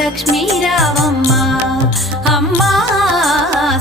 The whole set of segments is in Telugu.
లక్ష్మీ రావమ్మ అమ్మ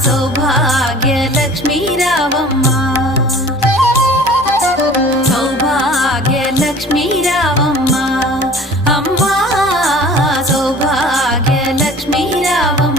సౌభాగ్య లక్ష్మీ రావమ్మ సౌభాగ్య లక్ష్మీ రావమ్మ అమ్మ సౌభాగ్య లక్ష్మీ రావమ్మ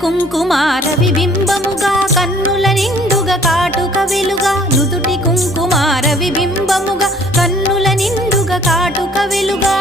కుంకుమార విబింబముగా కన్నుల నిండుగా కాటుక వెలుగా నుదుటి కుంకుమార విబింబముగా కన్నుల నిండుగా కాటుక వెలుగా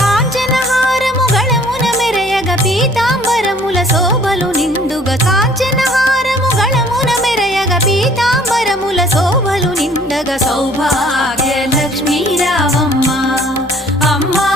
కాంచనహారము గళమున మెరయగ పీతాంబరముల శోభలు నిండుగా కాంచనహారము గళమున మెరయగ పీతాంబరముల శోభలు నిండగా సౌభాగ్య లక్ష్మీ రావమ్మ అమ్మా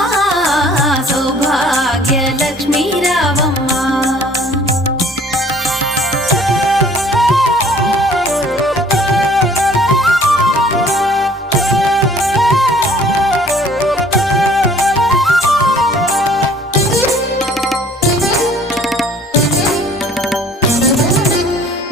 సౌభాగ్య లక్ష్మీ రావమ్మ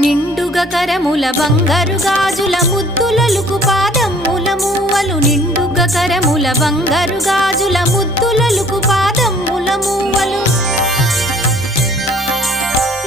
నిండుగా కరముల బంగారు గాజుల ముద్దులలుకు పాదమ్ముల మూవలు నిండుగా కరముల బంగారు గాజుల ముద్దులలుకు పాదమ్ముల మూవలు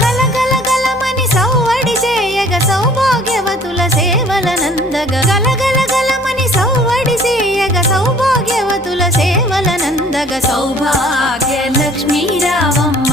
గలగలగలమని సౌవడి చేయగ సౌభాగ్యవతుల సేవల నందగ గలగలగలమని సౌవడి చేయగ సౌభాగ్యవతుల సేవల నందగ సౌభాగ్య లక్ష్మీ రావమ్మ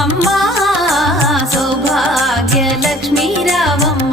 అమ్మా సౌభాగ్య లక్ష్మీ రావమ్మ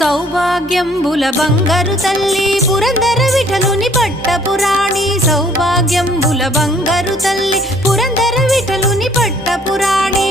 సౌభాగ్యంబుల బంగారు తల్లి పురందర విఠలుని పట్టపురాణి సౌభాగ్యంబుల బంగారు తల్లి పురందర విఠలుని పట్టపురాణి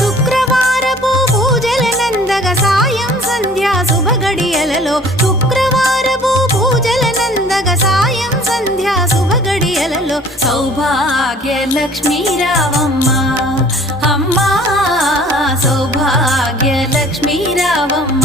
శుక్రవారపు పూజల నందగ సాయం సంధ్యా శుభగడియలలో శుక్రవారపు పూజల నందగ సాయం సంధ్యా శుభగడియలలో సౌభాగ్య లక్ష్మీ రావమ్మ అమ్మా సౌభాగ్య లక్ష్మీ రావమ్మ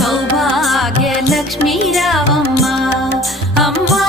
సౌభాగ్య లక్ష్మీ రావమ్మ అమ్మా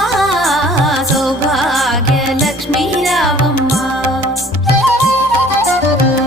సౌభాగ్య లక్ష్మీ రావమ్మ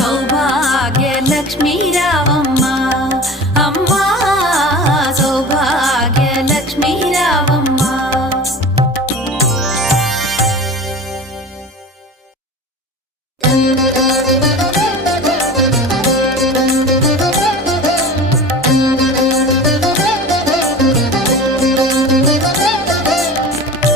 సౌభాగ్య లక్ష్మీ రావమ్మ అమ్మా సౌభాగ్య లక్ష్మీ రావమ్మ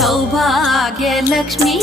సౌభాగ్య లక్ష్మీ